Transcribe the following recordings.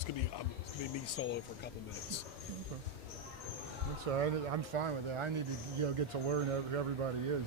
It's gonna be me solo for a couple minutes. Okay. That's all right. I'm fine with that. I need to get to learn who everybody is.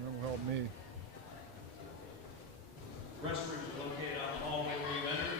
That'll help me. Restrooms are located out in the hallway where you entered.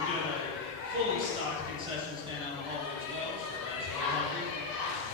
We're doing a fully stocked concession stand out in the hallway as well, so as you're hungry,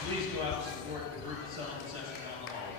please go out and support the group that's selling concessions out in the hallway.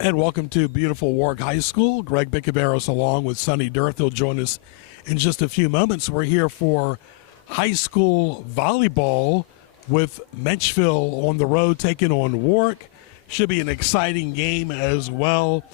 And welcome to beautiful Warwick High School. Greg Bicaveros along with Sonny Dirth. They'll join us in just a few moments. We're here for high school volleyball with Menchville on the road taking on Warwick. Should be an exciting game as well.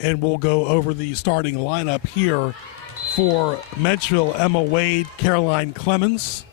And we'll go over the starting lineup here for Menchville. Emma Wade, Caroline Clemens,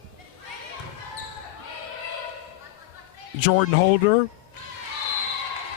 Jordan Holder,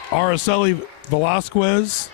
Araceli Velasquez,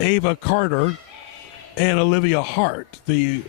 Ava Carter, and Olivia Hart. The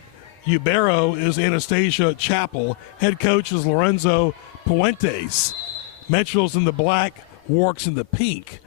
Ubero is Anastasia Chappell. Head coach is Lorenzo Puentes. Menchville's in the black, Warwick's in the pink.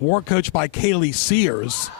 Warwick coached by Kaylee Sears.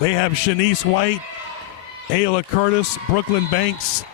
They have Shanice White, Ayla Curtis, Brooklyn Banks,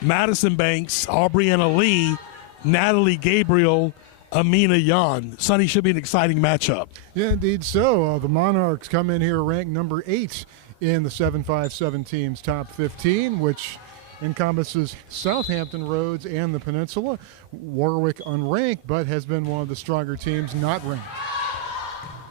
Madison Banks, Aubriana Lee, Natalie Gabriel, Amina Yan. Sonny, should be an exciting matchup. Yeah, indeed so. The Monarchs come in here ranked number 8 in the 757 team's top 15, which encompasses Southampton, Rhodes, and the Peninsula. Warwick unranked, but has been one of the stronger teams not ranked.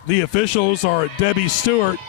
The officials are Debbie Stewart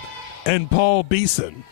and Paul Beeson.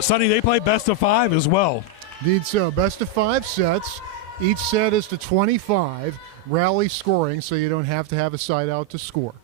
Sonny, they play best of 5 as well. Indeed so. Best of 5 sets. Each set is to 25. Rally scoring, so you don't have to have a side out to score.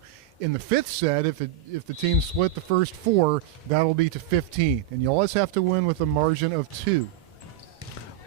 In the 5th set, if the team split the first 4, that'll be to 15. And you always have to win with a margin of 2.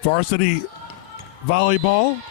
Varsity volleyball.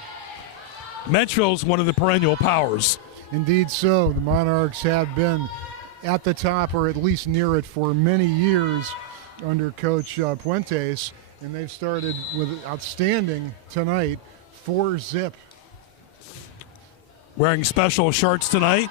Menchville's one of the perennial powers. Indeed so. The Monarchs have been at the top, or at least near it, for many years under Coach Puentes. And they've started with outstanding tonight, 4-zip. Wearing special shirts tonight.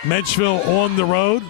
Menchville on the road.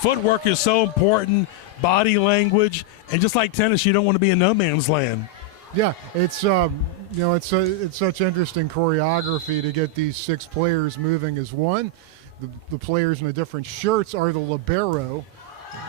Footwork is so important, body language, and just like tennis, you don't want to be in no man's land. Yeah, it's it's such interesting choreography to get these 6 players moving as one. The players in the different shirts are the libero.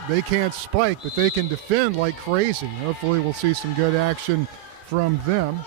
They can't spike, but they can defend like crazy. Hopefully we'll see some good action from them.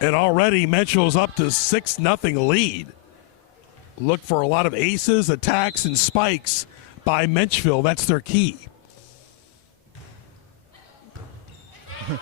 And already Menchville's up to 6-0 lead. Look for a lot of aces, attacks, and spikes by Menchville. That's their key. Well,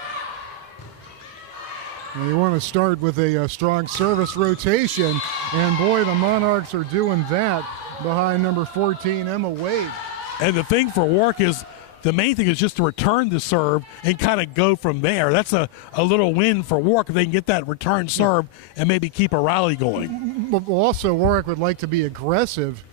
you want to start with a strong service rotation, and boy, the Monarchs are doing that behind number 14, Emma Wade. And the thing for Warwick is, the main thing is just to return the serve and kind of go from there. That's a little win for Warwick if they can get that return serve and maybe keep a rally going. But also, Warwick would like to be aggressive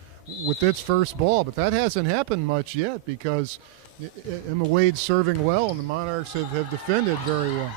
with its first ball, but that hasn't happened much yet because Emma Wade's serving well, and the Monarchs have defended very well.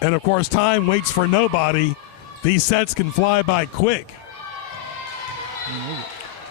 And, of course, time waits for nobody. These sets can fly by quick.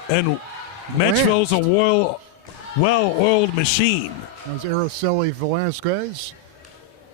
And Menchville's a well-oiled machine. That was Araceli Velasquez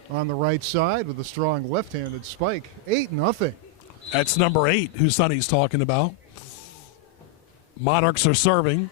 on the right side with a strong left-handed spike. 8-0. That's number 8, who Sonny's talking about. Monarchs are serving.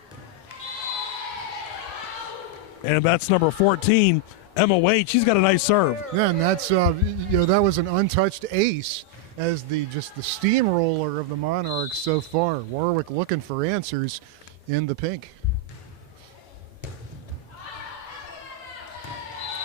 And that's number 14, Emma Wade. She's got a nice serve. Yeah, and that's that was an untouched ace as the steamroller of the Monarchs so far. Warwick looking for answers in the pink.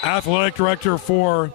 Athletic director for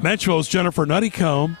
Menchville is Jennifer Nuttycomb.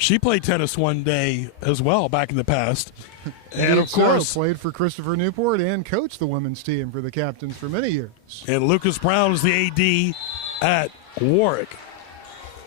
She played tennis one day as well back in the past. And, of course, played for Christopher Newport and coached the women's team for the captains for many years. And Lucas Brown is the AD at Warwick.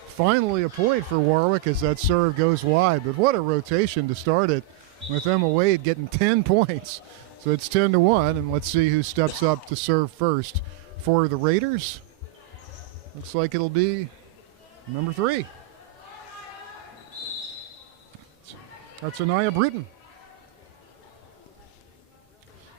Finally a point for Warwick as that serve goes wide. But what a rotation to start it with Emma Wade getting 10 points. So it's 10-1, and let's see who steps up to serve first for the Raiders. Looks like it'll be number 3. That's Anaya Bruton.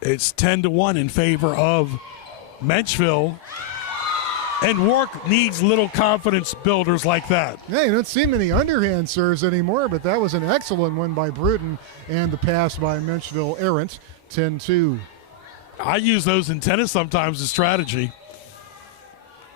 It's 10-1 in favor of Menchville. And Warwick needs little confidence builders like that. Yeah, you don't see many underhand serves anymore, but that was an excellent one by Bruton, and the pass by Menchville errant. 10-2. I use those in tennis sometimes as strategy.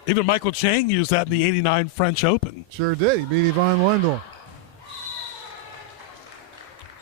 Even Michael Chang used that in the 89 French Open. Sure did. He beat Yvonne Wendell.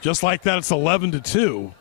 Just like that, it's 11-2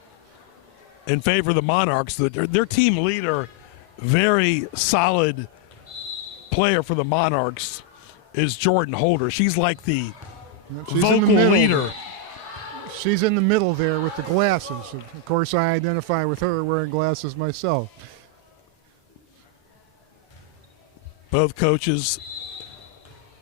in favor of the Monarchs. Their team leader, very solid player for the Monarchs, is Jordan Holder. She's like the vocal leader. She's in the middle there with the glasses. Of course, I identify with her wearing glasses myself. Both coaches,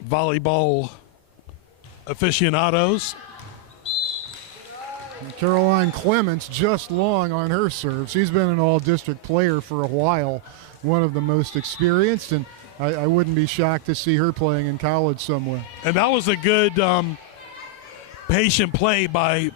volleyball aficionados. Caroline Clements just long on her serve. She's been an all-district player for a while, one of the most experienced, and I wouldn't be shocked to see her playing in college somewhere. And that was a good patient play by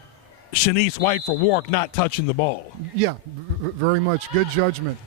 Shanice White for Warwick, not touching the ball. Yeah, very much. Good judgment.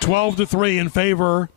12-3 in favor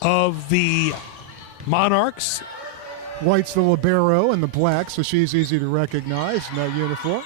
of the Monarchs. White's the libero in the black, so she's easy to recognize in that uniform.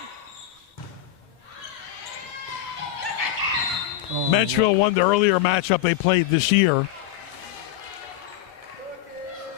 Menchville won the earlier matchup they played this year.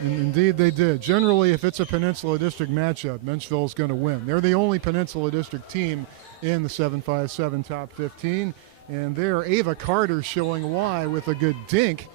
Indeed they did. Generally, if it's a Peninsula District matchup, Menchville's going to win. They're the only Peninsula District team in the 757 top 15. And there, Ava Carter showing why with a good dink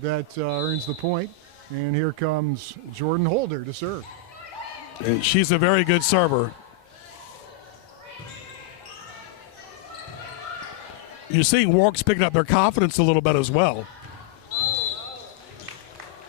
that earns the point. And here comes Jordan Holder to serve. And she's a very good server. You're seeing Warwick's picking up their confidence a little bit as well.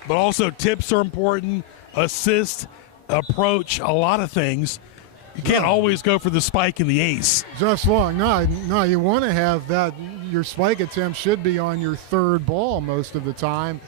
But also tips are important, assist, approach, a lot of things. You can't always go for the spike and the ace. Just long. No, you want to have that. Your spike attempt should be on your third ball most of the time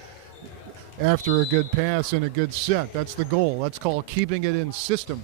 after a good pass and a good set. That's the goal. That's called keeping it in system.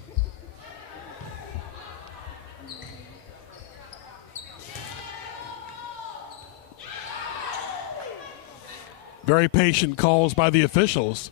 Very patient calls by the officials.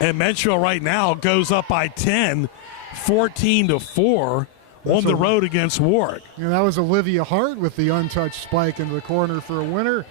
And Menchville right now goes up by 10, 14-4 on the road against Warwick. And that was Olivia Hart with the untouched spike into the corner for a winner.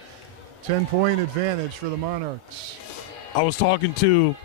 10-point advantage for the Monarchs. I was talking to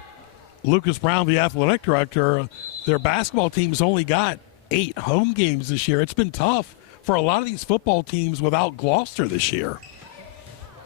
Lucas Brown, the athletic director. Their basketball team's only got 8 home games this year. It's been tough for a lot of these football teams without Gloucester this year.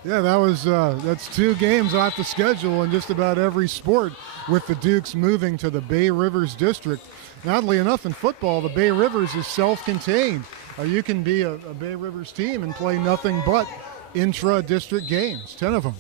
Yeah, that's 2 games off the schedule in just about every sport, with the Dukes moving to the Bay Rivers District. And oddly enough, in football, the Bay Rivers is self-contained. You can be a Bay Rivers team and play nothing but intra-district games, 10 of them.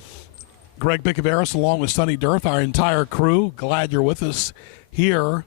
Greg Bicaveras along with Sonny Dirth, our entire crew. Glad you're with us here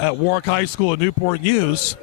at Warwick High School at Newport News.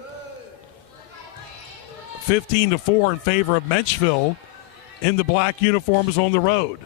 15-4 in favor of Menchville in the black uniforms on the road.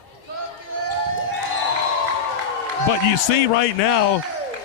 But you see right now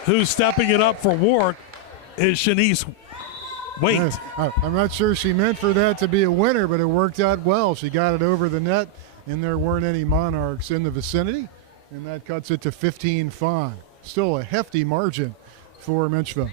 who's stepping it up for Warwick is Shanice Waite. I'm not sure she meant for that to be a winner, but it worked out well. She got it over the net, and there weren't any Monarchs in the vicinity, and that cuts it to 15-5. Still a hefty margin for Menchville.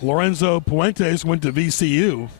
Lorenzo Puentes went to VCU.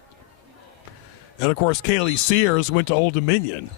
And, of course, Kaylee Sears went to Old Dominion.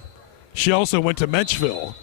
She also went to Menchville.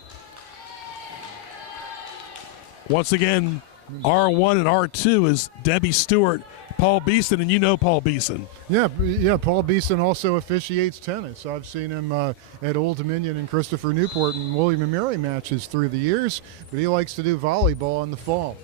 Once again, R1 and R2 is Debbie Stewart, Paul Beeson, and you know Paul Beeson. Yeah, Paul Beeson also officiates tennis. I've seen him at Old Dominion and Christopher Newport and William & Mary matches through the years, but he likes to do volleyball in the fall.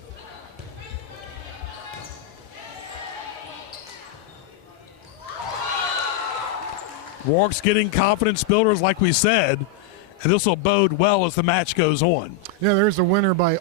Warwick's getting confidence builders, like we said, and this will bode well as the match goes on. Yeah, there's a winner by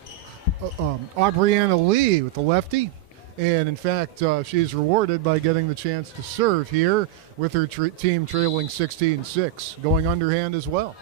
Aubriana Lee with the lefty. And, in fact, she's rewarded by getting the chance to serve here with her team trailing 16-6, going underhand as well.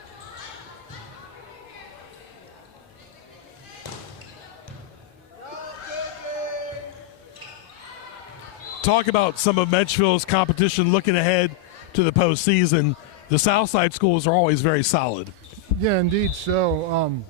Talk about some of Menchville's competition looking ahead to the postseason. The Southside schools are always very solid. Yeah, indeed. So,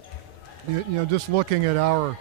just looking at our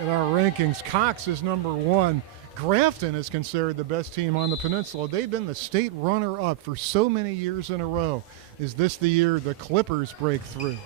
rankings, Cox is number 1. Grafton is considered the best team on the peninsula. They've been the state runner-up for so many years in a row. Is this the year the Clippers break through?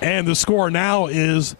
And the score now is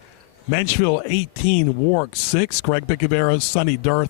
Menchville 18, Warwick 6. Greg Picavera, Sonny Dirth,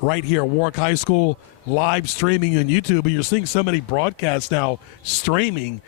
right here at Warwick High School, live streaming on YouTube. And you're seeing so many broadcasts now streaming.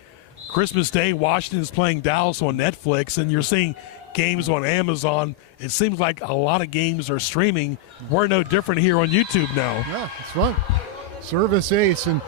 Christmas Day, Washington's playing Dallas on Netflix, and you're seeing games on Amazon. It seems like a lot of games are streaming. We're no different here on YouTube now. Yeah, it's fun. Service ace, and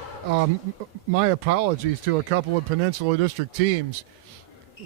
my apologies to a couple of Peninsula District teams.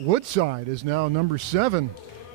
Woodside is now number 7.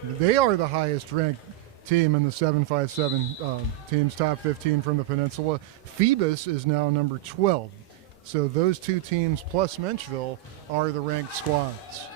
They are the highest ranked team in the 757 teams, top 15 from the Peninsula. Phoebus is now number 12. So those two teams plus Menchville are the ranked squads.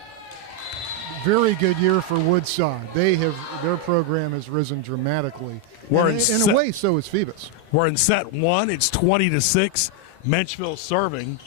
Very good year for Woodside. Their program has risen dramatically. In a way, so is Phoebus. We're in set 1. It's 20-6. Menchville serving.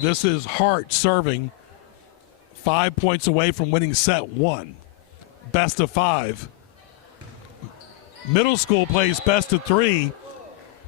This is Hart serving. 5 points away from winning set 1. Best of 5. Middle school plays best of 3.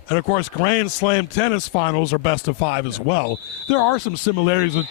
And, of course, Grand Slam tennis finals are best of 5 as well. There are some similarities with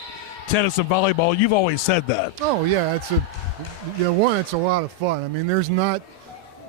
tennis and volleyball. You've always said that. Oh, yeah. It's a lot of fun. I mean, there's not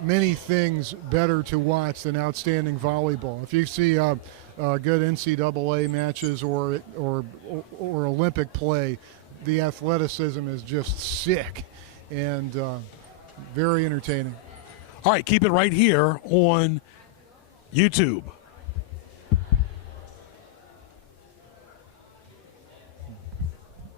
many things better to watch than outstanding volleyball. If you see good NCAA matches or Olympic play, the athleticism is just sick and very entertaining. All right, keep it right here on YouTube.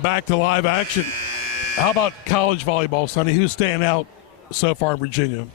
Back to live action. How about college volleyball, Sonny? Who's staying out so far in Virginia?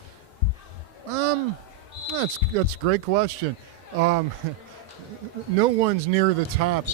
That's a great question. No one's near the top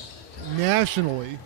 nationally,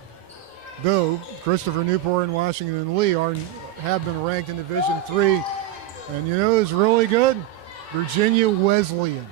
though Christopher Newport and Washington Lee have been ranked in Division III. And you know who's really good? Virginia Wesleyan.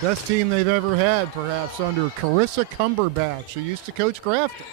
Best team they've ever had, perhaps, under Carissa Cumberbatch, who used to coach Grafton.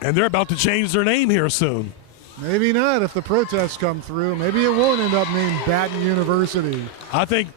And they're about to change their name here soon. Maybe not if the protests come through. Maybe it won't end up named Baton University. I think,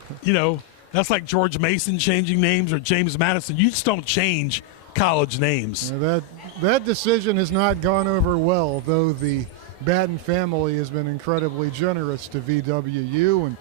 that's like George Mason changing names or James Madison. You just don't change college names. That decision has not gone over well, though the Baton family has been incredibly generous to VWU. And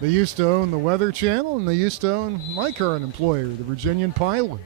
they used to own the Weather Channel, and they used to own my current employer, the Virginian Pilot.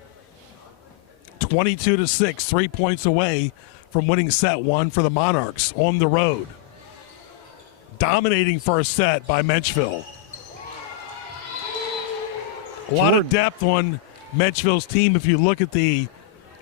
22-6, 3 points away from winning set 1 for the Monarchs on the road. Dominating first set by Menchville. A lot of depth on Menchville's team if you look at the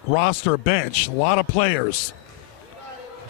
roster bench. A lot of players.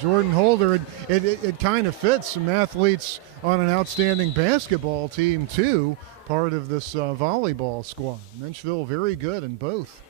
Jordan Holder, it kind of fits some athletes on an outstanding basketball team, too, part of this volleyball squad. Menchville very good in both.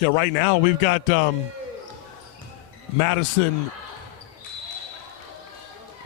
Yeah, right now we've got Madison.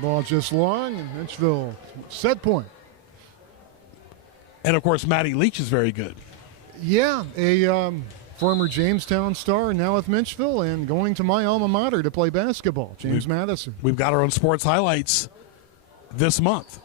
Ball just long, and Menchville set point. And, of course, Maddie Leach is very good. Yeah, a former Jamestown star, now with Menchville, and going to my alma mater to play basketball, James Madison. We've got our own sports highlights this month.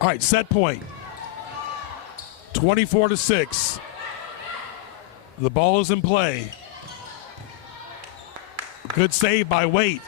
All right, set point. 24-6. The ball is in play. Good save by Waite.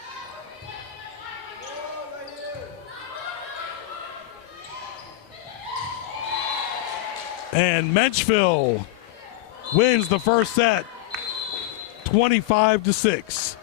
And Menchville wins the first set, 25-6.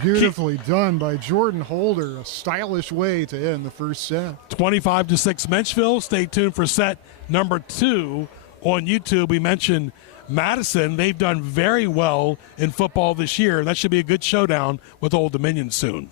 Beautifully done by Jordan Holder. A stylish way to end the first set. 25-6 Menchville. Stay tuned for set number 2 on YouTube. We mentioned Madison. They've done very well in football this year. That should be a good showdown with Old Dominion soon.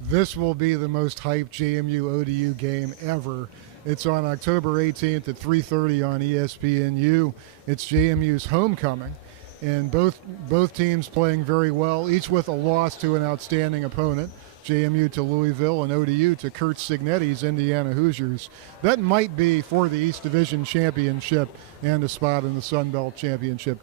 This will be the most hyped JMU ODU game ever. It's on October 18th at 3:30 on ESPNU. It's JMU's homecoming, and both teams playing very well, each with a loss to an outstanding opponent. JMU to Louisville and ODU to Kurt Signetti's Indiana Hoosiers. That might be for the East Division Championship and a spot in the Sun Belt Championship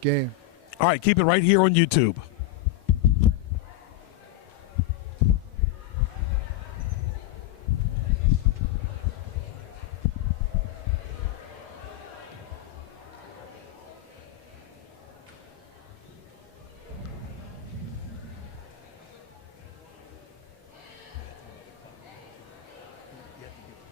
game. All right, keep it right here on YouTube.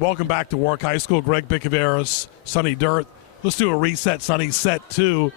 Welcome back to Warwick High School. Greg Bicaveras, Sonny Dirt. Let's do a reset, Sonny. Set 2.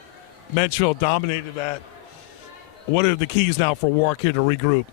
Menchville dominated that. What are the keys now for Warwick here to regroup?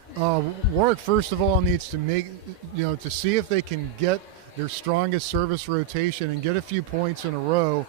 Warwick, first of all, needs to to see if they can get their strongest service rotation and get a few points in a row.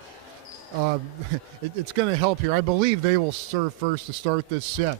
It's going to help here. I believe they will serve first to start this set.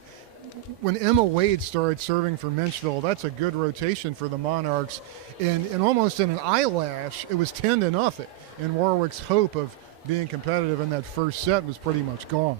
When Emma Wade started serving for Menchville, that's a good rotation for the Monarchs. And almost in an eyelash, it was 10-0. And Warwick's hope of being competitive in that first set was pretty much gone.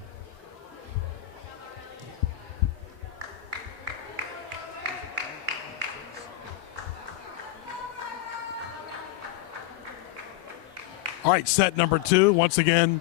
All right, set number 2. Once again,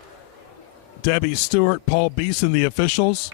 Debbie Stewart, Paul Beeson, the officials.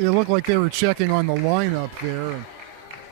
It looked like they were checking on the lineup there.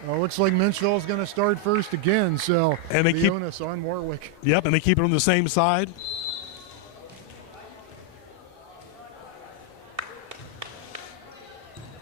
Looks like Menchville is going to start first again, so and they the keep onus on Warwick. Yep, and they keep it on the same side.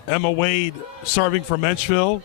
Emma Wade serving for Menchville.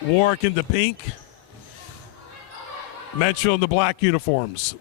Warwick in the pink. Menchville in the black uniforms.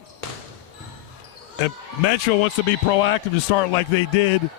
And Menchville wants to be proactive to start like they did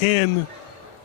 in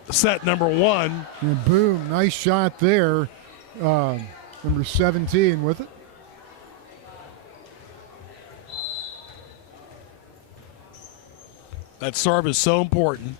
set number 1. And boom, nice shot there. Number 17 with it. That serve is so important.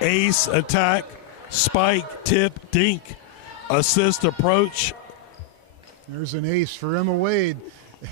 Ace, attack, spike, tip, dink, assist, approach. There's an ace for Emma Wade.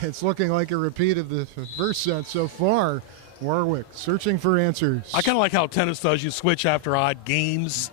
It's looking like a repeat of the first set so far. Warwick searching for answers. I kind of like how tennis does. You switch after odd games,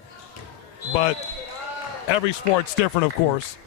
but every sport's different, of course.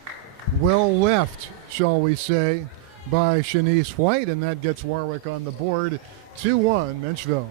Well left, shall we say, by Shanice White, and that gets Warwick on the board. 2-1, Menchville.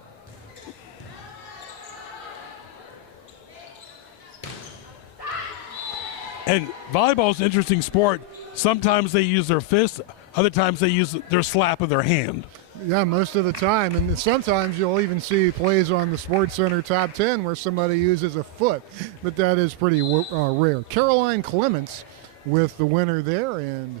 And volleyball is an interesting sport. Sometimes they use their fist, other times they use their slap of their hand. Yeah, most of the time. And sometimes you'll even see plays on the Sports Center Top 10 where somebody uses a foot, but that is pretty rare. Caroline Clements with the winner there, and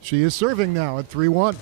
she is serving now at 3-1.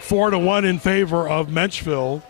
Four to 1 in favor of Menchville.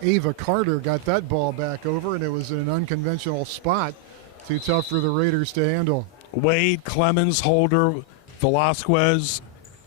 Ava Carter got that ball back over, and it was in an unconventional spot. Too tough for the Raiders to handle. Wade, Clemens, Holder, Velasquez,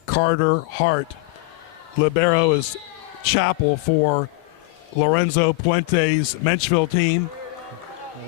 Carter, Hart. Libero is Chappell for Lorenzo Puente's Menchville team.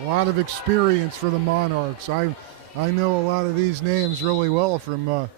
A lot of experience for the Monarchs. I know a lot of these names really well from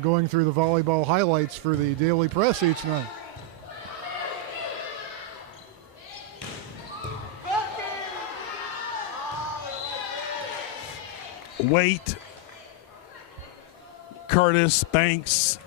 going through the volleyball highlights for the Daily Press each night. Waite, Curtis, Banks,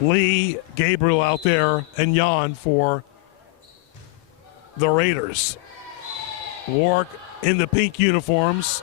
Lee, Gabriel out there, and Jan for the Raiders. Warwick in the pink uniforms.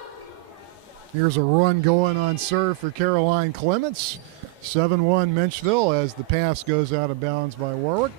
Here's a run going on serve for Caroline Clements. 7-1 Menchville as the pass goes out of bounds by Warwick.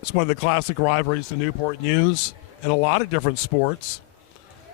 It's one of the classic rivalries the Newport use in a lot of different sports.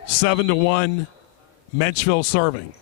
7-1 Menchville serving.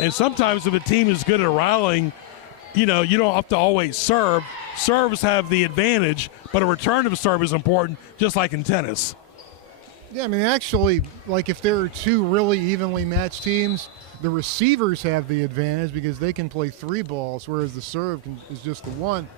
And sometimes if a team is good at rallying, you don't have to always serve. Serves have the advantage, but a return of serve is important, just like in tennis. Yeah, I mean, actually, like if there are two really evenly matched teams, the receivers have the advantage because they can play three balls, whereas the serve is just the one.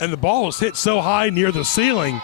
And the ball is hit so high near the ceiling.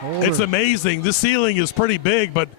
Holder. It's amazing. The ceiling is pretty big, but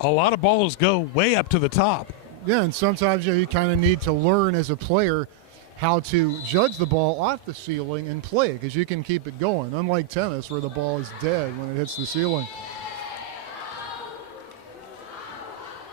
a lot of balls go way up to the top. Yeah, and sometimes you kind of need to learn as a player how to judge the ball off the ceiling and play because you can keep it going, unlike tennis where the ball is dead when it hits the ceiling.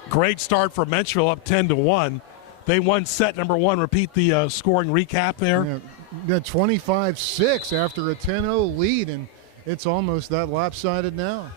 Great start for Menchville, up 10-1. They won set number one. Repeat the scoring recap there. Yeah, 25-6 after a 10-0 lead, and it's almost that lopsided now.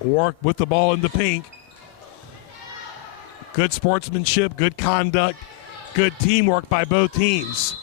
Warwick with the ball in the pink. Good sportsmanship, good conduct, good teamwork by both teams.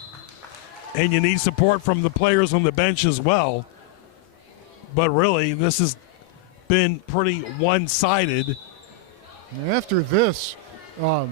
And you need support from the players on the bench as well. But really, this has been pretty one-sided. After this, the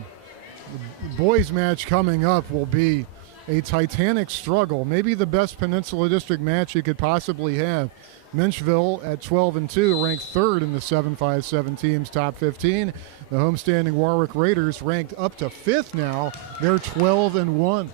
boys' match coming up will be a titanic struggle, maybe the best Peninsula District match you could possibly have. Menchville at 12-2, ranked third in the 7-5-7 team's top 15. The homestanding Warwick Raiders ranked up to fifth now. They're 12-1.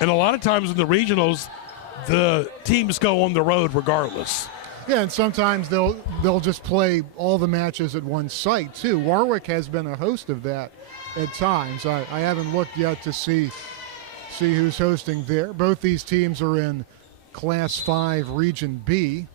And a lot of times in the regionals, the teams go on the road regardless. Yeah, and sometimes they'll just play all the matches at one site too. Warwick has been a host of that at times. I haven't looked yet to see who's hosting there. Both these teams are in Class 5 Region B.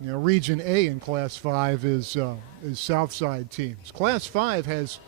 Region A in Class 5 is Southside teams. Class 5 has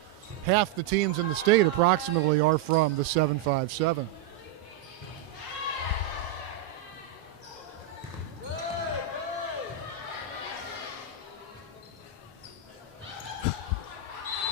half the teams in the state approximately are from the 7-5-7.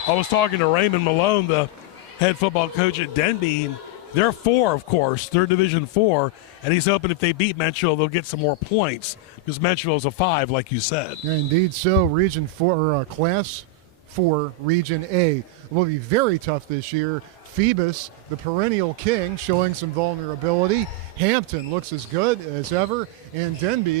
I was talking to Raymond Malone, the head football coach at Denby, They're 4, of course. They're Division 4, and he's hoping if they beat Menchville, they'll get some more points because Menchville is a 5, like you said. Yeah, indeed so. Region 4, or Class 4, Region A will be very tough this year. Phoebus, the perennial king, showing some vulnerability. Hampton looks as good as ever, and Denby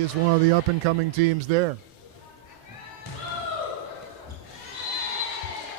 is one of the up-and-coming teams there.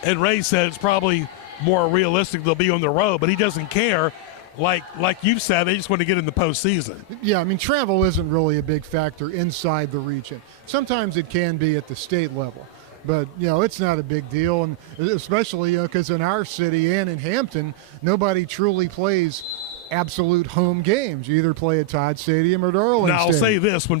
And Ray said it's probably more realistic they'll be on the road, but he doesn't care. Like you said, they just want to get in the postseason. Yeah, I mean, travel isn't really a big factor inside the region. Sometimes it can be at the state level, but, it's not a big deal, and especially because in our city and in Hampton, nobody truly plays absolute home games. You either play at Todd Stadium or Darling Now, I'll Stadium. say this. When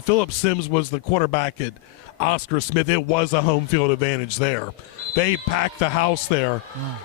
Philip Sims was the quarterback at Oscar Smith, it was a home field advantage there. They packed the house there.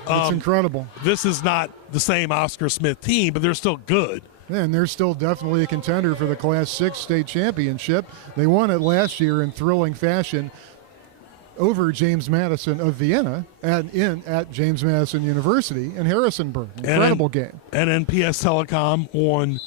It's incredible. This is not the same Oscar Smith team, but they're still good. Yeah, and they're still definitely a contender for the Class 6 state championship. They won it last year in thrilling fashion over James Madison of Vienna at James Madison University in Harrisonburg. Incredible game. NNPS Telecom on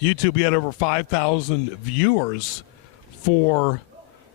YouTube, we had over 5,000 viewers for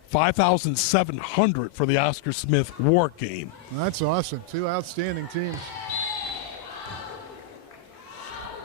5,700 for the Oscar Smith Warwick game. That's awesome. 2 outstanding teams.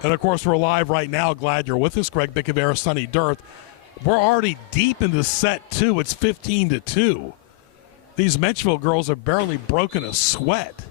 And, of course, we're live right now. Glad you're with us. Greg Bickavera, Sunny Dearth. We're already deep into set 2. It's 15-2. These Menchville girls have barely broken a sweat.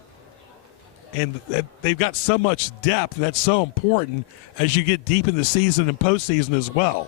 And they've got so much depth, and that's so important as you get deep in the season and postseason as well.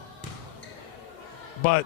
But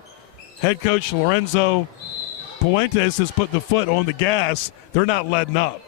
head coach Lorenzo Puentes has put the foot on the gas. They're not letting up.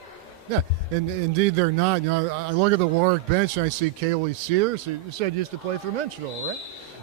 Yeah, and indeed they're not. I look at the Warwick bench and I see Kaylee Sears, who you said used to play for Menchville,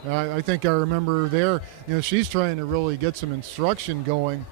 right? I think I remember her there. She's trying to really get some instruction going,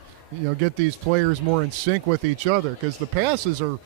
get these players more in sync with each other, because the passes are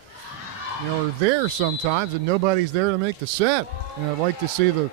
there sometimes and nobody's there to make the set. And I'd like to see the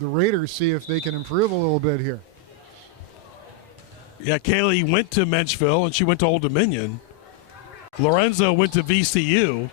Raiders see if they can improve a little bit here. Yeah, Kaylee went to Menchville and she went to Old Dominion. Lorenzo went to VCU.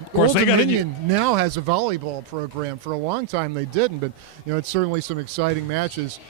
Of course, Old Dominion now has a volleyball program. For a long time they didn't, but it's certainly some exciting matches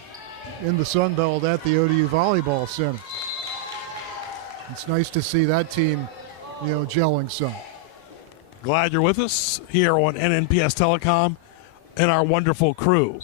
in the Sun Belt at the ODU Volleyball Center. It's nice to see that team, gelling some. Glad you're with us here on NNPS Telecom and our wonderful crew.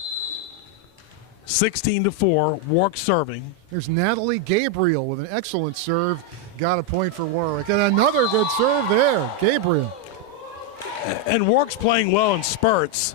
16-4, Warwick serving. There's Natalie Gabriel with an excellent serve. Got a point for Warwick. And another good serve there, Gabriel. And Warwick's playing well in spurts,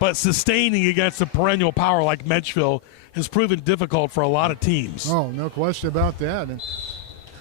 but sustaining against a perennial power like Menchville has proven difficult for a lot of teams. Oh, no question about that. And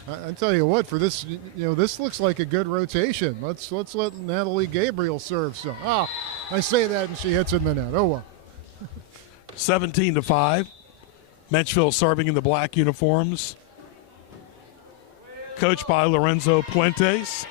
I tell you what, for this, this looks like a good rotation. Let's let Natalie Gabriel serve some. I say that and she hits in the net. Oh, well. 17-5. Menchville serving in the black uniforms. Coached by Lorenzo Puentes.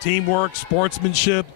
Teamwork, sportsmanship,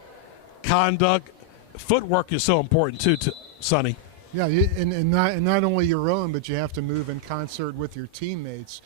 conduct, footwork is so important too, Sonny. Yeah, and not only your own, but you have to move in concert with your teammates,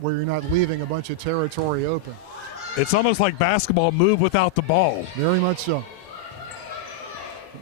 where you're not leaving a bunch of territory open. It's almost like basketball, move without the ball. Very much so.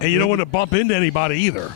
And you don't want to bump into anybody either.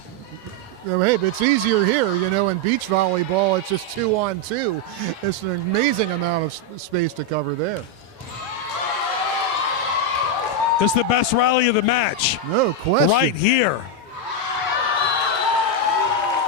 Hey, but it's easier here, in beach volleyball, it's just 2-on-2. It's an amazing amount of space to cover there. It's the best rally of the match. No question. Right here.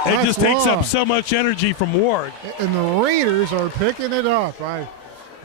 It just takes up so much energy from Ward. And the Raiders are picking it up. I'm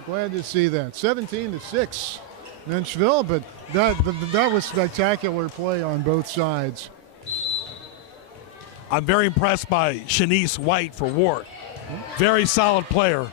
glad to see that. 17-6, Menchville, but that was spectacular play on both sides. I'm very impressed by Shanice White for Ward. Very solid player.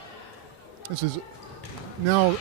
Now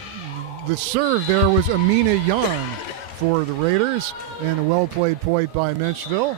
the serve there was Amina Young for the Raiders, and a well-played point by Menchville.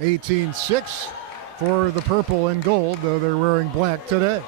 18-6 for the purple and gold, though they're wearing black today.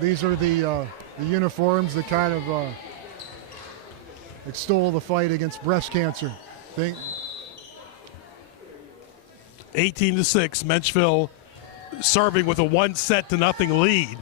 These are the uniforms that kind of extol the fight against breast cancer. 18-6, Menchville serving with a 1-0 lead.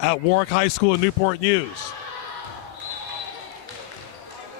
at Warwick High School in Newport News.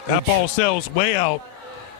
That ball sails way out.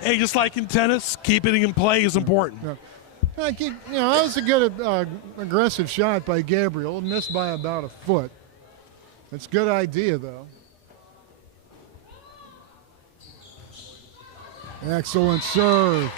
Hey, just like in tennis, keeping it in play is important. Yeah. That was a good aggressive shot by Gabriel. Missed by about a foot. That's a good idea, though. Excellent serve.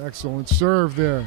Excellent serve there.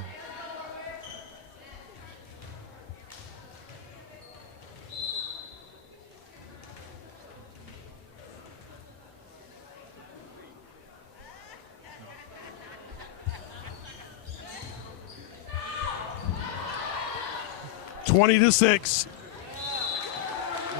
(20-6).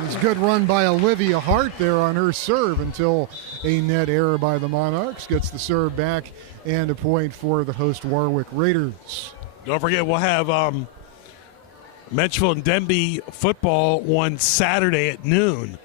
It's a good run by Olivia Hart there on her serve until a net error by the Monarchs gets the serve back and a point for the host Warwick Raiders. Don't forget, we'll have Menchville and Denby football on Saturday at noon.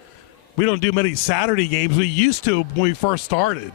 We don't do many Saturday games. We used to when we first started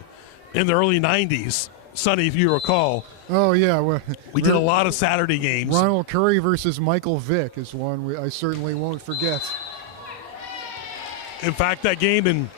in the early 90s. Sonny, if you recall. Oh, yeah. Well, we did a lot of Saturday games. Ronald Curry versus Michael Vick is one I certainly won't forget. In fact, that game in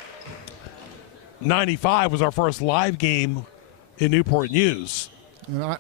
95 was our first live game in Newport News. And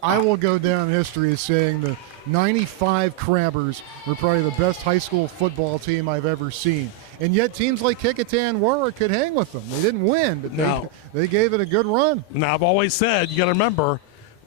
I will go down in history as saying the 95 Crabbers were probably the best high school football team I've ever seen. And yet teams like Kecoughtan and Warwick could hang with them. They didn't win, but they gave it a good run. Now, I've always said, you got to remember,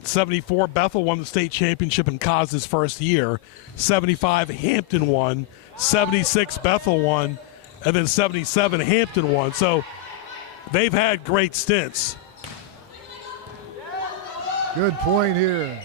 74, Bethel won the state championship in Coz's first year. 75, Hampton won. 76, Bethel won. And then 77, Hampton won. So they've had great stints. Good point here.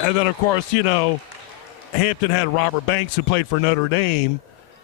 And then, of course, Hampton had Robert Banks, who played for Notre Dame,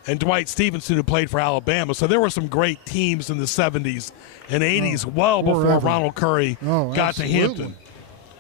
and Dwight Stevenson, who played for Alabama. So there were some great teams in the 70s and 80s, well before Ronald Curry got to Hampton.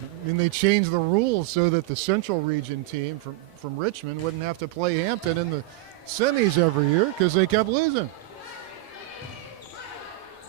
I mean, they changed the rules so that the Central Region team from Richmond wouldn't have to play Hampton in the semis every year because they kept losing.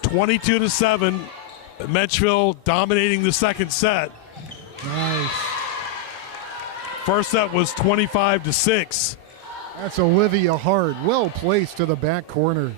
22-7, Menchville dominating the second set. Nice. First set was 25-6. That's Olivia Hart, well placed to the back corner.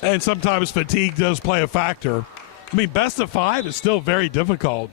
And sometimes fatigue does play a factor. I mean, best of 5 is still very difficult.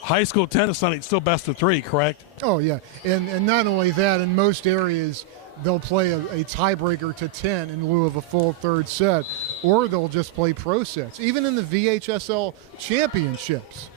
High school tennis, Sonny, it's still best of 3, correct? Oh, yeah. And not only that, in most areas, they'll play a tiebreaker to 10 in lieu of a full third set, or they'll just play pro sets. Even in the VHSL championships,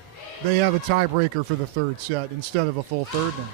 they have a tiebreaker for the third set instead of a full third now.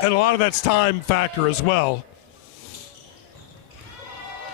And a lot of that's time factor as well.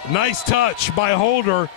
Nice touch by Holder.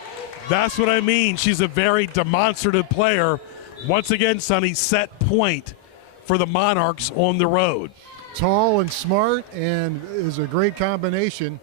That's what I mean. She's a very demonstrative player. Once again, Sonny, set point for the Monarchs on the road. Tall and smart, and is a great combination.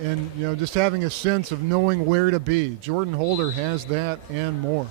And, just having a sense of knowing where to be. Jordan Holder has that and more.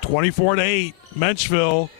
(24-8), Menchville.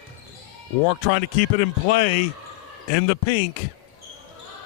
Warwick trying to keep it in play in the pink.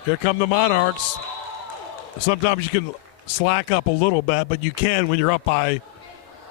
Here come the Monarchs. Sometimes you can slack up a little bit, but you can when you're up by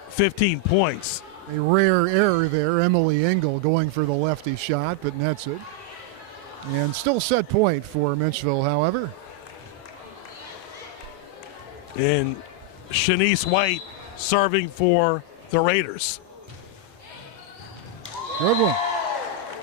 15 points. A rare error there. Emily Engel going for the lefty shot, but nets it. And still set point for Menchville, however. And Shanice White serving for the Raiders. Good one.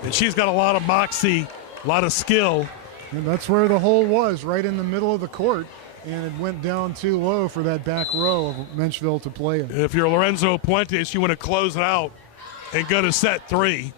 And she's got a lot of moxie, a lot of skill. And that's where the hole was, right in the middle of the court. And it went down too low for that back row of Menchville to play in. If you're Lorenzo Puentes, you want to close it out and go to set 3.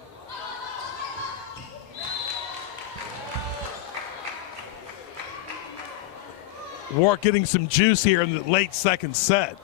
Warwick getting some juice here in the late second set.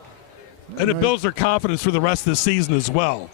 And it builds their confidence for the rest of the season as well.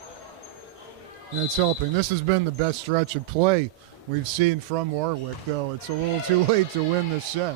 That's helping. This has been the best stretch of play we've seen from Warwick, though. It's a little too late to win this set.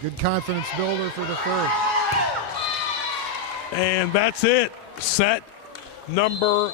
Good confidence builder for the third. And that's it. Set number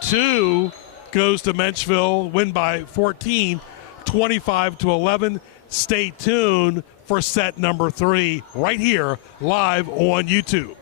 2 goes to Menchville, win by 14, 25-11. Stay tuned for set number 3 right here live on YouTube.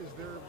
Is there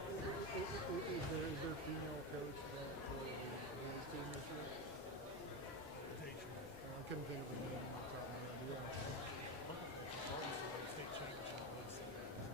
female coach for the men's team this year? I couldn't think of the name off the top of my head.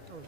Oh,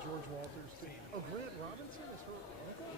George Walters too. Oh, Grant Robinson is her uncle?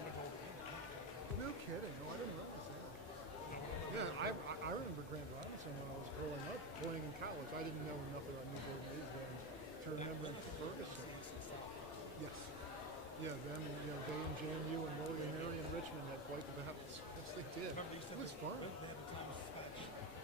No kidding. No, I didn't realize that. Yeah, I remember Grant Robinson when I was growing up playing in college. I didn't know enough about Newport News then to remember Ferguson. Yes. Yeah, then they and JMU and William Mary and Richmond had played for the House. Yes, they did. It was fun.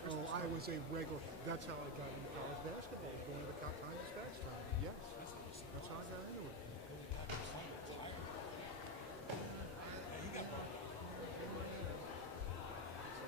Oh, I was a regular. That's how I got into college basketball. Going to the Time Dispatch time. Yes, that's how I got into it. It's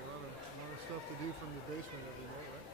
a lot of stuff to do from your basement every day, right?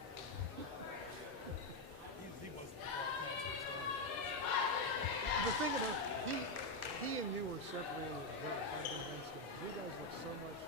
The thing about he and you were separated very. I'm convinced of it. You guys look so much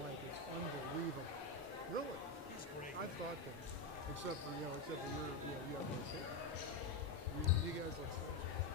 alike. It's unbelievable. Really? He's great. I thought that. Except for you have no shape. You guys look so.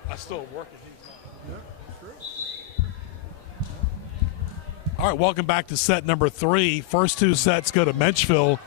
I still work at these. Yeah, true. All right, welcome back to set number 3. First 2 sets go to Menchville,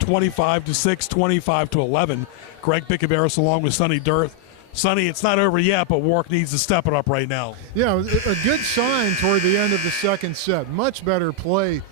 25-6, 25-11. Greg Picaveras along with Sonny Dirth. Sonny, it's not over yet, but Warwick needs to step it up right now. Yeah, a good sign toward the end of the second set. Much better play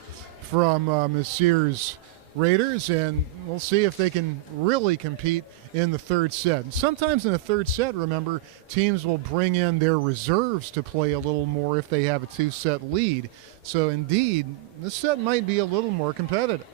from Messrs. Raiders, and we'll see if they can really compete in the third set. And sometimes in the third set, remember, teams will bring in their reserves to play a little more if they have a 2-set lead. So indeed, this set might be a little more competitive.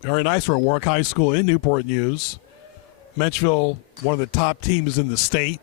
Very nice for Warwick High School in Newport News. Menchville, one of the top teams in the state.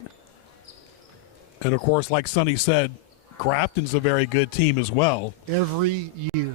And, of course, like Sonny said, Grafton's a very good team as well. Every year.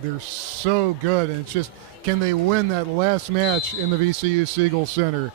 They're so good, and it's just, can they win that last match in the VCU Siegel Center?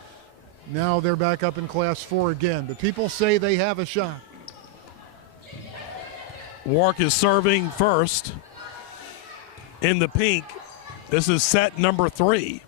Now they're back up in Class 4 again, but people say they have a shot. Warwick is serving first in the pink. This is set number 3.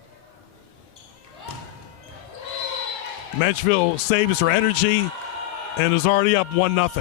Menchville saves her energy and is already up 1-0.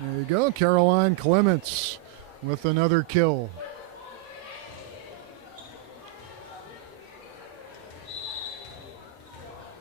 There you go, Caroline Clements with another kill.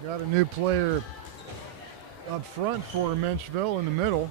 Got a new player up front for Menchville in the middle.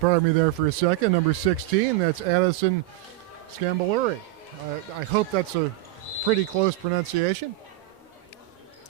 Pardon me there for a second. Number 16, that's Addison Scambaluri. I hope that's a pretty close pronunciation.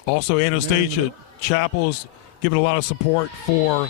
Also, Anastasia Chapel's giving a lot of support for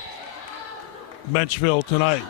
Menchville tonight.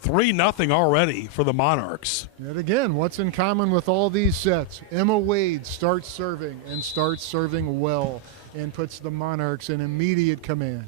3-0 already for the Monarchs. Yet again, what's in common with all these sets? Emma Wade starts serving and starts serving well and puts the Monarchs in immediate command.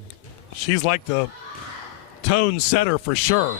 She's like the tone setter for sure.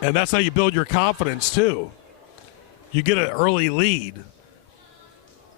And that's how you build your confidence too. You get an early lead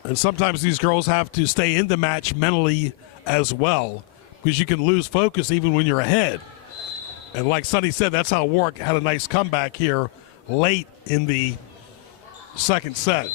And sometimes these girls have to stay in the match mentally as well, because you can lose focus even when you're ahead. And like Sonny said, that's how Warwick had a nice comeback here late in the second set.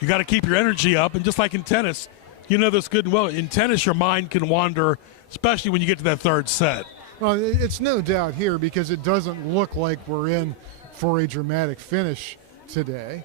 You got to keep your energy up, and just like in tennis, you know this good and well. In tennis, your mind can wander, especially when you get to that third set. Well, it's no doubt here because it doesn't look like we're in for a dramatic finish today.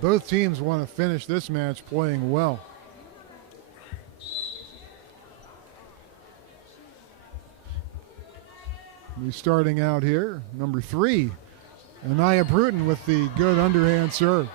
Both teams want to finish this match playing well. We're starting out here, number 3, Anaya Bruton with the good underhand serve.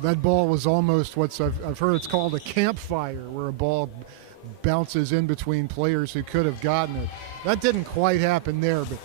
That ball was almost I've heard it's called a campfire, where a ball bounces in between players who could have gotten it. That didn't quite happen there, but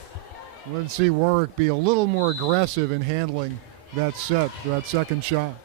let's see Warwick be a little more aggressive in handling that set, that second shot.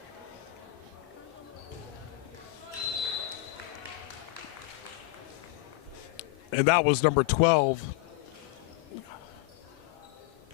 And that was number 12,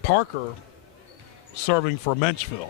Parker, serving for Menchville.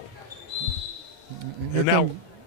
And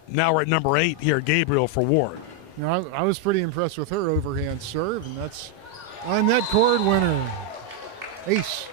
now we're at number 8 here, Gabriel for Warwick. Now, I was pretty impressed with her overhand serve, and that's on net cord winner. Ace.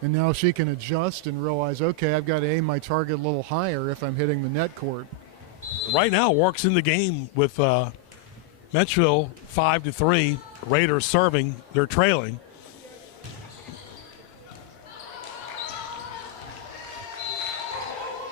And now she can adjust and realize, okay, I've got to aim my target a little higher if I'm hitting the net cord. Right now, Warwick's in the game with Menchville 5-3. Raiders serving, they're trailing.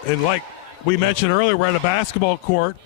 And like we mentioned earlier, we're at a basketball court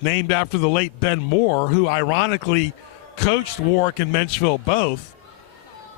named after the late Ben Moore, who ironically coached Warwick and Menchville both.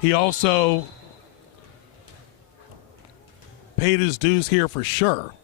He also paid his dues here for sure.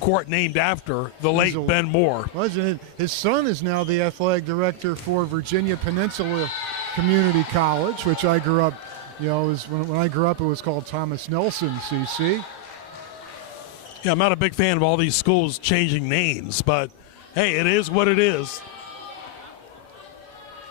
Court named after the late Ben Moore. Wasn't it? His son is now the athletic director for Virginia Peninsula Community College, which I grew up, when I grew up, it was called Thomas Nelson CC. Yeah, I'm not a big fan of all these schools changing names, but hey, it is what it is.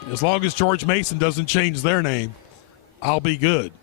As long as George Mason doesn't change their name, I'll be good.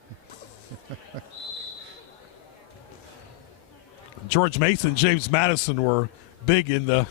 George Mason, James Madison were big in the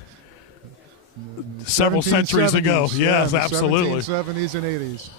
several centuries ago. Yes, yeah, absolutely. 1770s and 80s.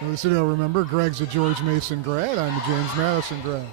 Remember, Greg's a George Mason grad. I'm a James Madison grad.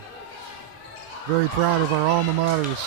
Very proud of our alma maters.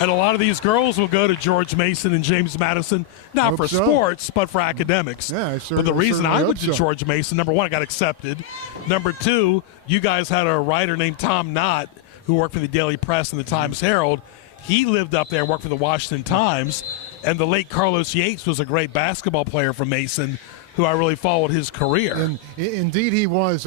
And a lot of these girls will go to George Mason and James Madison, not for sports, but for academics. Yeah, but the reason I went to George Mason, number 1, I got accepted. Number 2, you guys had a writer named Tom Knott who worked for the Daily Press and the Times Herald. He lived up there and worked for the Washington Times. And the late Carlos Yates was a great basketball player from Mason, who I really followed his career. And indeed he was.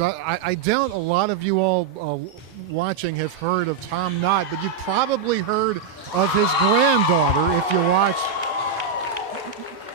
I doubt a lot of you all watching have heard of Tom Knott, but you probably heard of his granddaughter.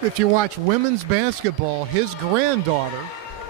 If you watch women's basketball, his granddaughter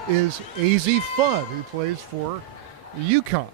is Azzy Fudd, who plays for UConn.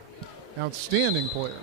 Outstanding player.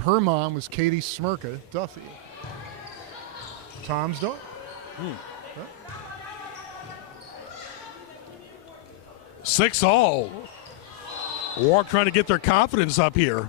Her mom was Katie Smirka Duffy. Tom's daughter. 6-all. Warwick trying to get their confidence up here.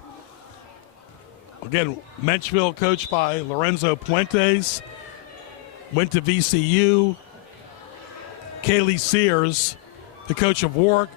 Again, Menchville coached by Lorenzo Puentes. Went to VCU. Kaylee Sears, the coach of Warwick.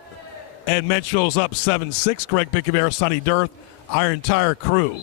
And Menchville's up 7-6. Greg Picavera, Sonny Dirth, our entire crew.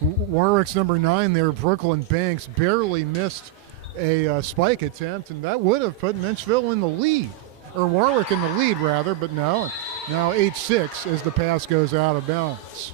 Warwick's number 9 there, Brooklyn Banks, barely missed a spike attempt, and that would have put Menchville in the lead, or Warwick in the lead rather, but no. Now 8-6 as the pass goes out of bounds.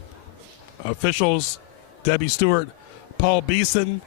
Officials, Debbie Stewart, Paul Beeson,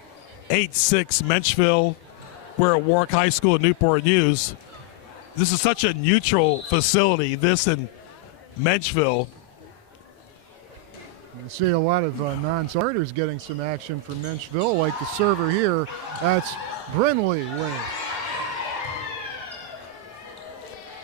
8-6 Menchville. We're at Warwick High School in Newport News. This is such a neutral facility, this and Menchville. You see a lot of non-starters getting some action from Menchville, like the server here. That's Brinley winning.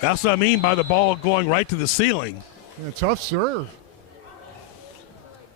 That's what I mean by the ball going right to the ceiling. And a tough serve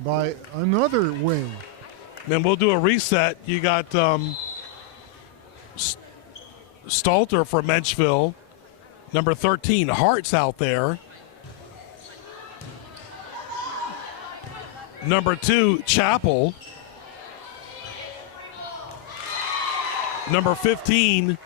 by another wing. Then we'll do a reset. You got Stalter for Menchville. Number 13, Hart's out there. Number 2, Chapel. Number 15,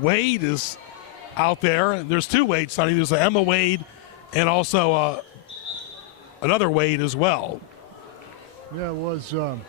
Wade is out there. There's 2 Wades, Sonny. There's a Emma Wade and also another Wade as well. Yeah, it was on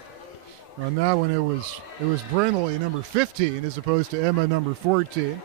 that one. It was Brindley, number 15, as opposed to Emma, number 14.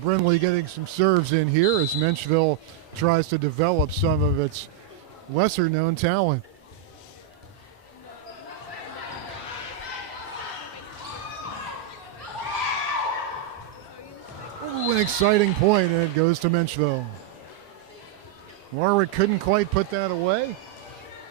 Brindley getting some serves in here as Menchville tries to develop some of its lesser-known talent. Ooh, an exciting point, and it goes to Menchville. Warwick couldn't quite put that away,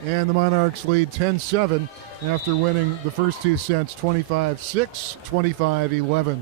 and the Monarchs lead 10-7 after winning the first 2 sets 25-6, 25-11.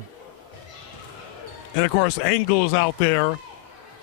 And, of course, Engel is out there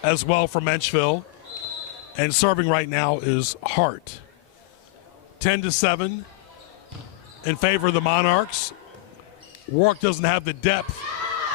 as well for Menchville. And serving right now is Hart. 10-7 in favor of the Monarchs. Warwick doesn't have the depth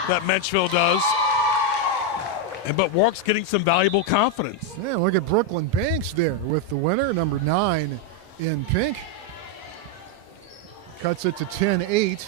that Menchville does. But Warwick's getting some valuable confidence. Yeah, look at Brooklyn Banks there with the winner, number 9 in pink. Cuts it to 10-8.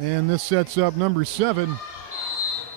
And this sets up number 7,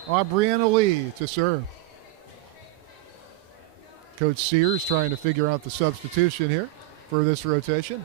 Aubriana Lee, to serve. Coach Sears trying to figure out the substitution here for this rotation.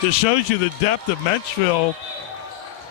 This shows you the depth of Menchville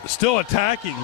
still attacking.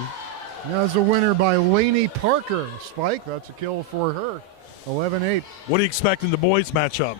That's a winner by Lainey Parker. Spike, that's a kill for her. 11-8. What do you expect in the boys matchup?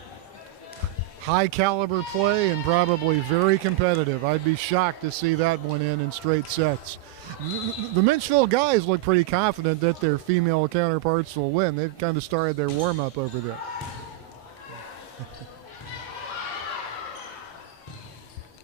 High caliber play and probably very competitive. I'd be shocked to see that one in straight sets. The Menchville guys look pretty confident that their female counterparts will win. They've kind of started their warm-up over there.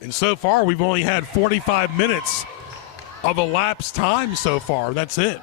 And so far, we've only had 45 minutes of elapsed time so far. That's it.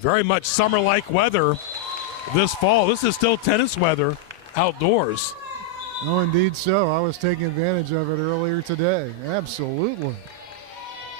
Very much summer-like weather this fall. This is still tennis weather outdoors. Oh, indeed so. I was taking advantage of it earlier today. Absolutely.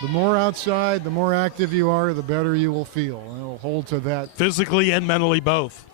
The more outside, the more active you are, the better you will feel. And I'll hold to that. Physically and mentally both.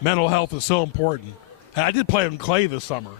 Mental health is so important. I did play on clay this summer.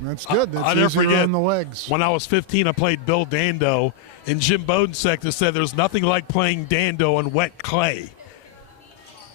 That's good. That's I'll never easier forget on the legs. when I was 15, I played Bill Dando, and Jim Bodensek said there's nothing like playing Dando on wet clay.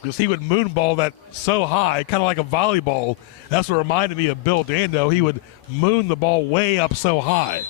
Because he would moonball that so high, kind of like a volleyball. That's what reminded me of Bill Dando. He would moon the ball way up so high.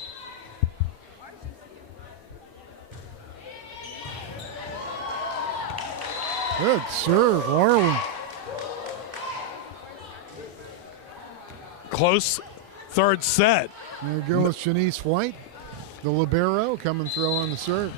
Good serve, Arwen. Close third set. There we go with Shanice White, the libero, come and throw on the serve.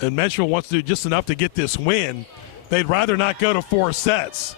And Menchville wants to do just enough to get this win. They'd rather not go to 4 sets.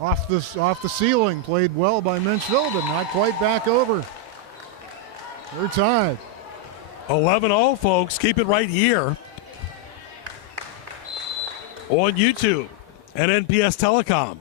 Off the ceiling, played well by Menchville, but not quite back over. They're tied. 11-0, folks. Keep it right here on YouTube and NNPS Telecom.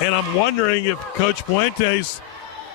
And I'm wondering if Coach Puentes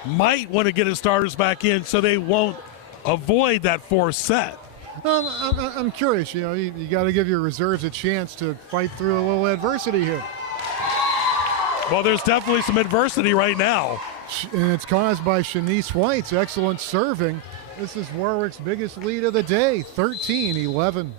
might want to get his starters back in so they won't avoid that 4th set. I'm curious. You know, you got to give your reserves a chance to fight through a little adversity here. Well, there's definitely some adversity right now. And it's caused by Shanice White's excellent serving. This is Warwick's biggest lead of the day, 13-11.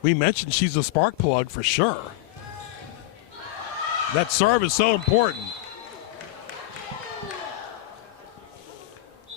We mentioned she's a spark plug for sure. That serve is so important.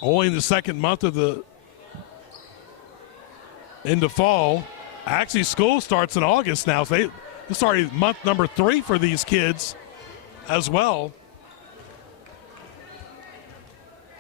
Only in the second month of the into fall. Actually, school starts in August now. So it's already month number 3 for these kids as well.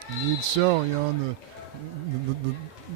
Indeed so. You know, and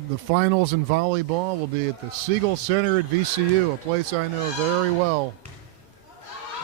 the finals in volleyball will be at the Siegel Center at VCU, a place I know very well.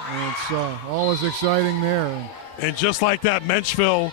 And it's always exciting there. And just like that, Menchville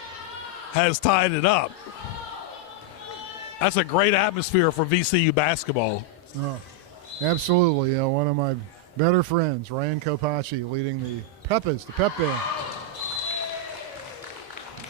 has tied it up. That's a great atmosphere for VCU basketball. Oh, absolutely. One of my better friends, Ryan Kopachi, leading the Peppers, the Pep Band.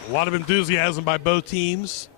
A lot of enthusiasm by both teams.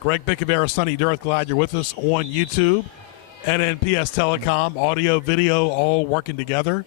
Greg Bicavera, Sonny Durth, glad you're with us on YouTube. NNPS Telecom, audio, video, all working together.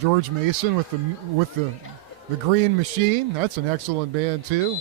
George Mason with the Green Machine. That's an excellent band too.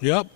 Yep.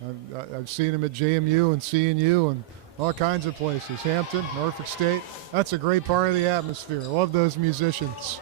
I've seen him at JMU and CNU and all kinds of places. Hampton, Norfolk State. That's a great part of the atmosphere. I love those musicians.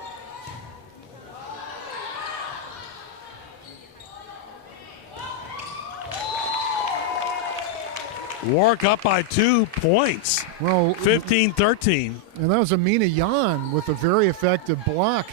Warwick up by 2 points. Well, 15-13. And that was Amina Yan with a very effective block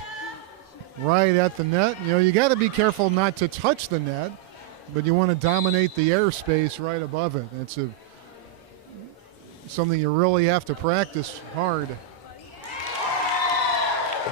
right at the net. You got to be careful not to touch the net, but you want to dominate the airspace right above it. It's something you really have to practice hard.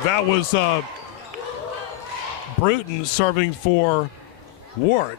That was Bruton serving for Warwick.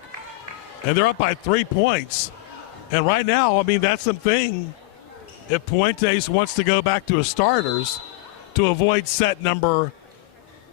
And they're up by 3 points. And right now, I mean, that's the thing. If Puentes wants to go back to his starters to avoid set number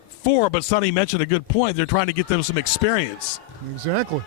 4, but Sonny mentioned a good point. They're trying to get them some experience. Exactly.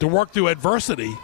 To work through adversity.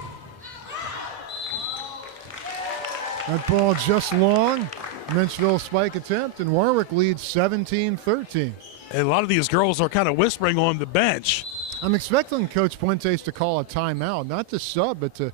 That ball just long. Menchville spike attempt, and Warwick leads 17-13. And a lot of these girls are kind of whispering on the bench. I'm expecting Coach Puentes to call a timeout, not to sub, but to,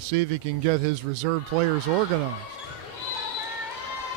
see if he can get his reserve players organized.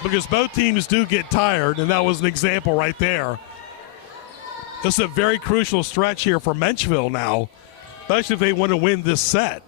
Because both teams do get tired, and that was an example right there. This is a very crucial stretch here for Menchville now, especially if they want to win this set.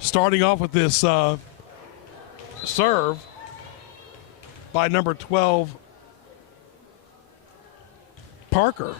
Starting off with this serve by number 12, Parker.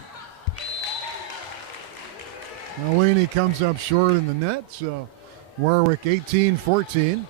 Malini comes up short in the net, so Warwick 18-14.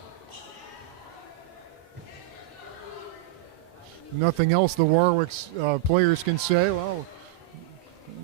Nothing else the Warwick's players can say. Well,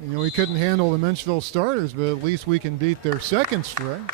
we couldn't handle the Menchville starters, but at least we can beat their second string.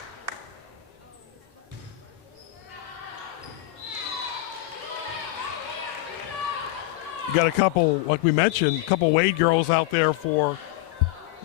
You got a couple, like we mentioned, a couple Wade girls out there for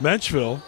Menchville.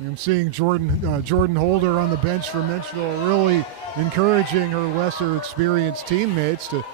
I'm seeing Jordan Holder on the bench for Menchville, really encouraging her lesser experienced teammates to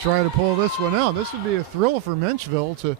try to pull this one out. This would be a thrill for Menchville to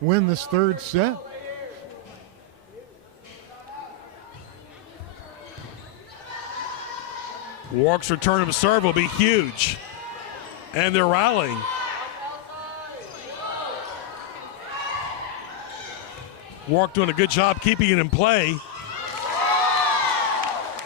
win this third set. Warwick's return of serve will be huge. And they're rallying. Warwick doing a good job keeping it in play.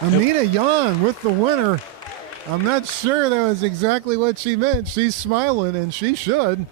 Amina Yan with the winner. I'm not sure that was exactly what she meant. She's smiling, and she should,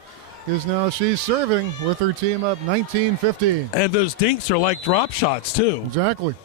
because now she's serving with her team up 19-15. And those dinks are like drop shots, too. Exactly.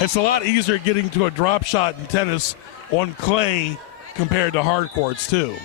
It's a lot easier getting to a drop shot in tennis on clay compared to hard courts, too.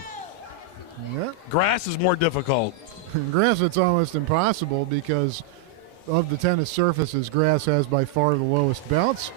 Yeah. Grass is more difficult. Grass, it's almost impossible because of the tennis surfaces. Grass has by far the lowest bounce.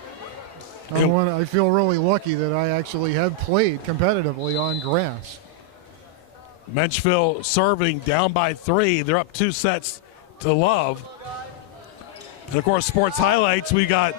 I feel really lucky that I actually have played competitively on grass. Menchville serving down by 3. They're up 2 sets to love. And, of course, sports highlights, we got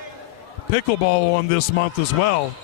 pickleball on this month as well.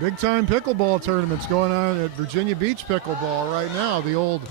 Big-time pickleball tournaments going on at Virginia Beach Pickleball right now, the old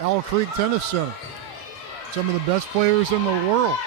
Owl Creek Tennis Center. Some of the best players in the world.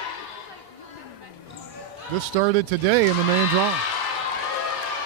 This started today in the main draw.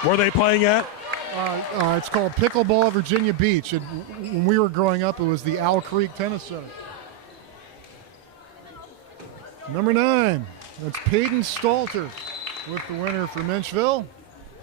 Where are they playing at? It's called Pickleball Virginia Beach. When we were growing up, it was the Owl Creek Tennis Center. Number 9, that's Peyton Stalter with the winner for Menchville.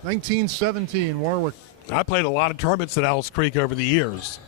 19-17, Warwick. I played a lot of tournaments at Owls Creek over the years.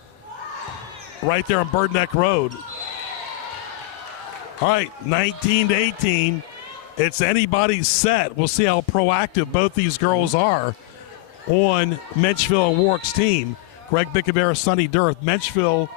Right there on Bird Neck Road. All right, 19-18. It's anybody's set. We'll see how proactive both these girls are on Menchville and Warwick's team. Greg Bickabera, Sonny Dirth. Menchville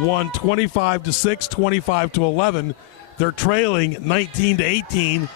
won 25-6, 25-11. They're trailing 19-18.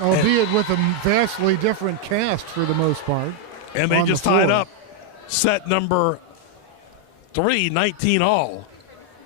Albeit with a vastly different cast for the most part. And they just tied up set number 3, 19 all.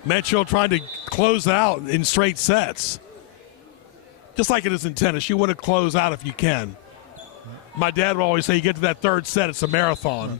Menchville trying to close out in straight sets. Just like it is in tennis, you want to close out if you can. My dad would always say, you get to that third set, it's a marathon.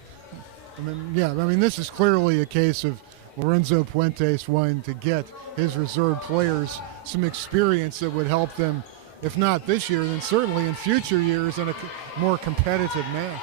This is clearly a case of Lorenzo Puentes wanting to get his reserve players some experience that would help them, if not this year, then certainly in future years in a more competitive match.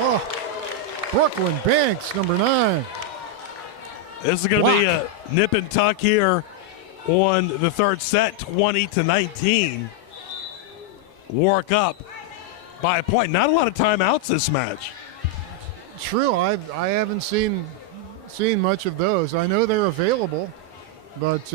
Oh, Brooklyn Banks, number 9. This is going to be a nip and tuck here on the third set, 20-19. Warwick up by a point. Not a lot of timeouts this match. True, I haven't seen much of those. I know they're available, but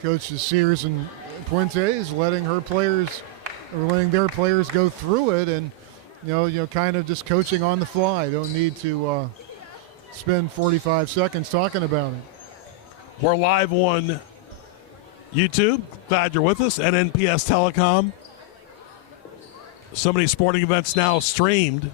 coaches Sears and Puentes letting their players go through it, and kind of just coaching on the fly. Don't need to spend 45 seconds talking about it. We're live on YouTube. Glad you're with us. NNPS Telecom. So many sporting events now streamed.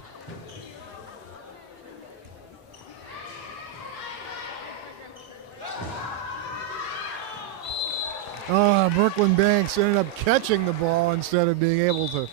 Brooklyn Banks ended up catching the ball instead of being able to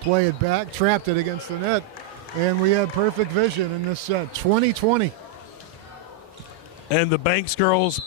play it back, trapped it against the net, and we had perfect vision in this set, 20-20. And the Banks girls,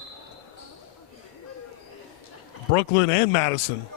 Brooklyn and Madison.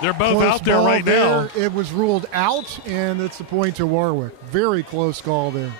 They're both Close out there right now. It was ruled out, and it's a point to Warwick. Very close call there.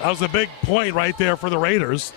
That was a big point right there for the Raiders.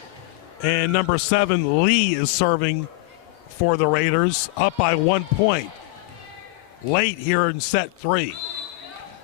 And number 7, Lee, is serving for the Raiders, up by 1 point. Late here in set 3.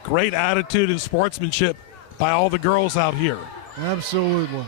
Great attitude and sportsmanship by all the girls out here. Absolutely.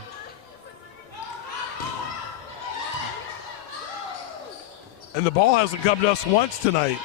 And the ball hasn't come to us once tonight.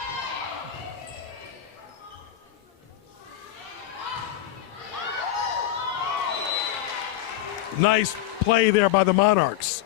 Nice play there by the Monarchs.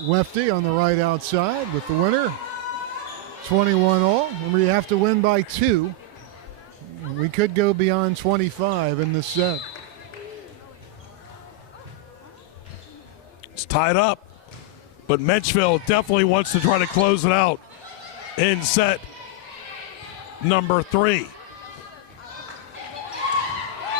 Lefty on the right outside with the winner. 21 all. Remember, you have to win by 2. We could go beyond 25 in this set. It's tied up, but Menchville definitely wants to try to close it out in set number 3.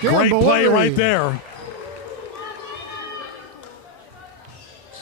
Great play right there.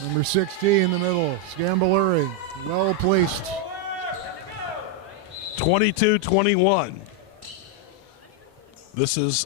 Number 60 in the middle, Scamboluri, well placed. 22-21. This is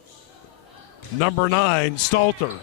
number 9, Stalter.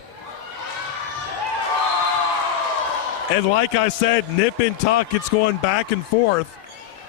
And like I said, nip and tuck, it's going back and forth.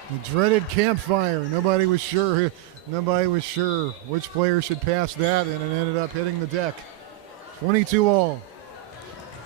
The dreaded campfire. Nobody was sure which player should pass that, and it ended up hitting the deck. 22 all.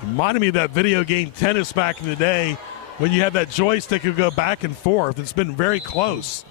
Reminded me of that video game tennis back in the day when you had that joystick that would go back and forth. It's been very close.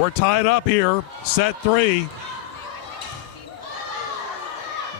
We're tied up here, set 3.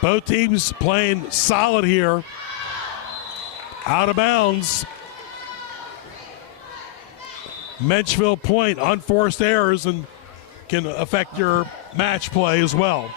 Both teams playing solid here. Out of bounds. Menchville point, unforced errors, and can affect your match play as well.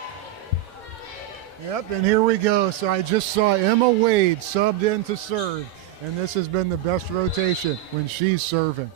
Yep, and here we go. So I just saw Emma Wade subbed in to serve, and this has been the best rotation when she's serving.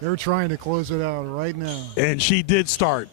They're trying to close it out right now. And she did start.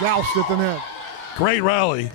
Joust at the net. Great rally.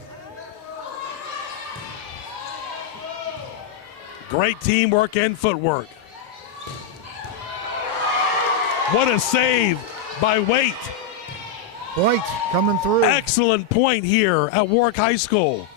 Great teamwork and footwork. What a save by Waite. White coming through. Excellent point here at Warwick High School.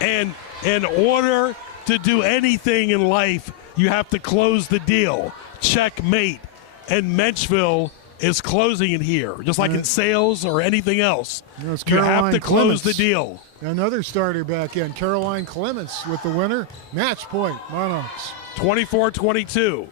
And in order to do anything in life, you have to close the deal. Checkmate. And Menchville is closing it here, just like in sales or anything else. You have to close the deal. Another starter back in. Caroline Clements with the winner. Match point, Monarchs. 24-22.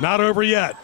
Not over yet.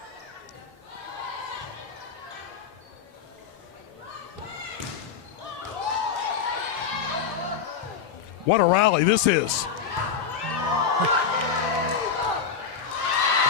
What a rally this is.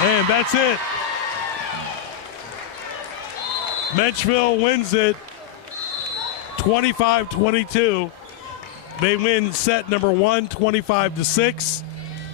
And that's it. Menchville wins it 25-22. They win set number 1, 25-6,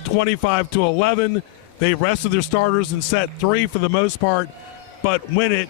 25-11. They rested their starters in set 3 for the most part, but win it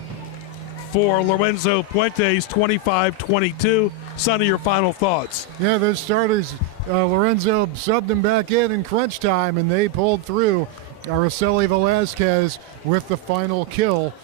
for Lorenzo Puentes 25-22. Sonny, your final thoughts? Yeah, those starters, Lorenzo subbed them back in crunch time, and they pulled through. Araceli Velazquez with the final kill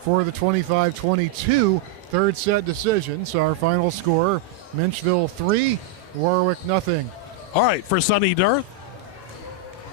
for the 25-22 third set decision. So our final score, Menchville 3, Warwick nothing. All right, for Sonny Dirth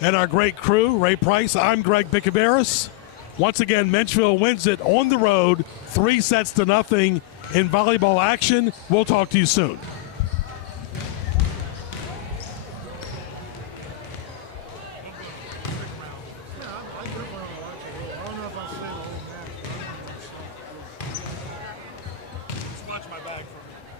and our great crew, Ray Price, I'm Greg Picaveras. Once again, Menchville wins it on the road, 3-0 in volleyball action. We'll talk to you soon.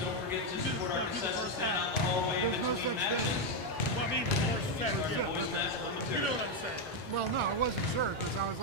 Don't forget to support our concession stand out in the hallway in between matches. Well, no, I wasn't sure because I was